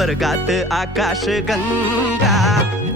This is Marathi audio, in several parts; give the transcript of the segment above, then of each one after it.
स्वर्गात आकाश गंगा,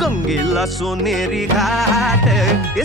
गंगेला सोनेरी घाट.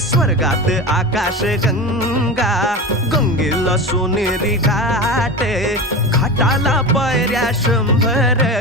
स्वर्गात आकाश गंगा, गंगेला सोनेरी घाट. घाटाला पायऱ्या 100,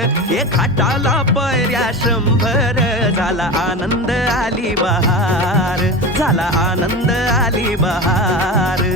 घाटाला पायऱ्या 100. झाला आनंद आली बहार, झाला आनंद आली बहार.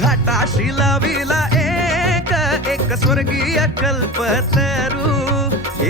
घाटाशी लाविला एक स्वर्गीय कल्पतरू.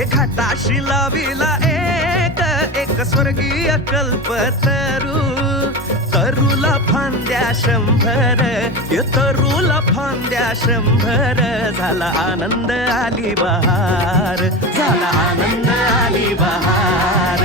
घाटाशी लाविला एक स्वर्गीय कल्पतरू. तरूला फांद्या 100, तरूला फांद्या 100. झाला आनंद आली बहार, झाला आनंद आली बहार.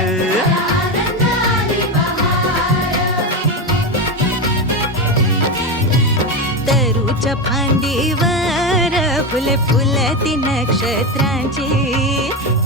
तरूच्या फांदीवर फुले फुलती नक्षत्रांची.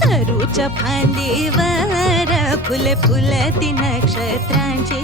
तरूच्या फांदीवर फुले फुलती नक्षत्रांची.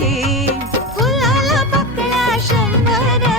फुलाला पकड्या 100,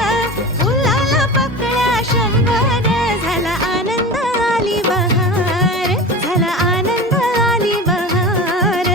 फुलाला पकड्या 100. झाला आनंद आली बहार, झाला आनंद आली बहार.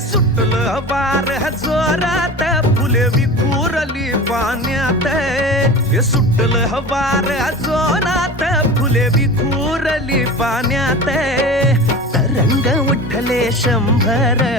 सुटलं वार जोरात, फुले विखुरली पाण्यात. सुटलं वार जोरात, फुले विखुरली पाण्यात. तरंग उठले 100,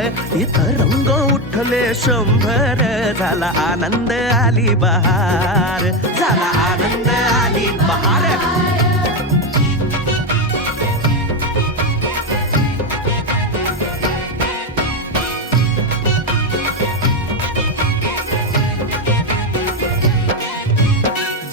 तरंग उठले 100. झाला आनंद आली बहार, झाला आनंद आली बहार.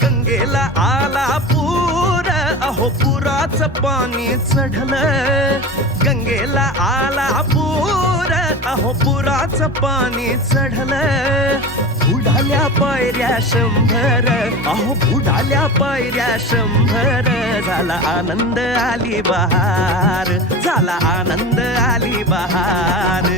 गंगेला आला पूर, अहो पुराचं पाणी चढलं. गंगेला आला पूर, अहो पुराचं पाणी चढलं. बुडाल्या पायऱ्या 100, अहो बुडाल्या पायऱ्या 100. झाला आनंद आली बहार, झाला आनंद आली बहार.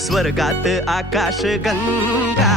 स्वर्गात आकाश गंगा,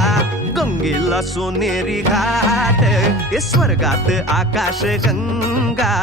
गंगेला सोनेरी घाट. स्वर्गात आकाश गंगा,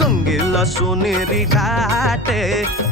गंगेला सोनेरी घाट.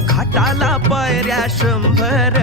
घाटाला पायऱ्या 100,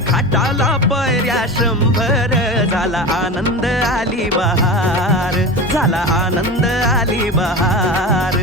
घाटाला पायऱ्या 100. झाला आनंद आली बहार, झाला आनंद आली बहार.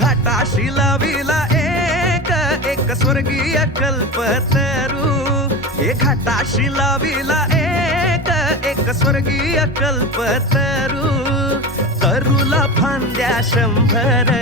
घाटाशी लाविला एक स्वर्गीय कल्पतरू. घाटाशी लाविला एक स्वर्गीय कल्पतरू. तरूला फांद्या 100,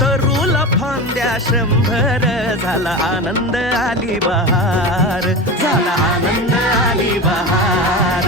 तरूला फांद्या 100. झाला आनंद आली बहार, झाला आनंद आली बहार.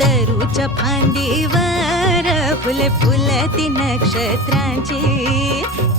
तरूच्या फांदीवर फुले फुलती नक्षत्रांची.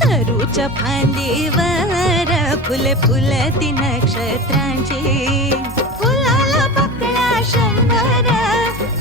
तरूच्या फांदीवर फुले फुलती नक्षत्रांची. फुलाला पकड्या 100,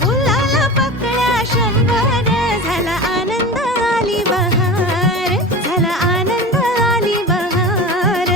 फुलाला पकड्या 100. झाला आनंद आली बहार, झाला आनंद आली बहार.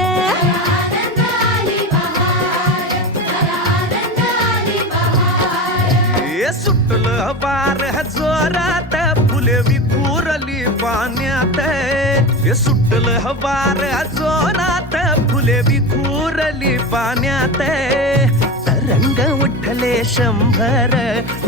सुटलं वार जोरात फुले विखुरली पाण्यात हे सुटलं वार जोरात फुले विखुरली पाण्यात तरंग उठले 100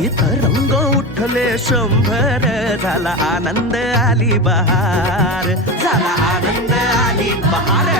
इथं रंग उठले 100 झाला आनंद आली बहार झाला आनंद आली बहार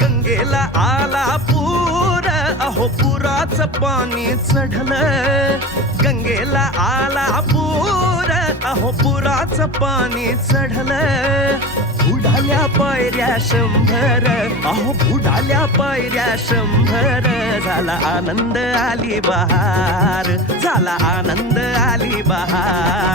गंगेला आला पूर अहो पुराचं पाणी चढलं गंगेला आला पूर अहो पुराचं पाणी चढलं बुडाल्या पायऱ्या 100 अहो बुडाल्या पायऱ्या 100 झाला आनंद आली बहार झाला आनंद आली बहार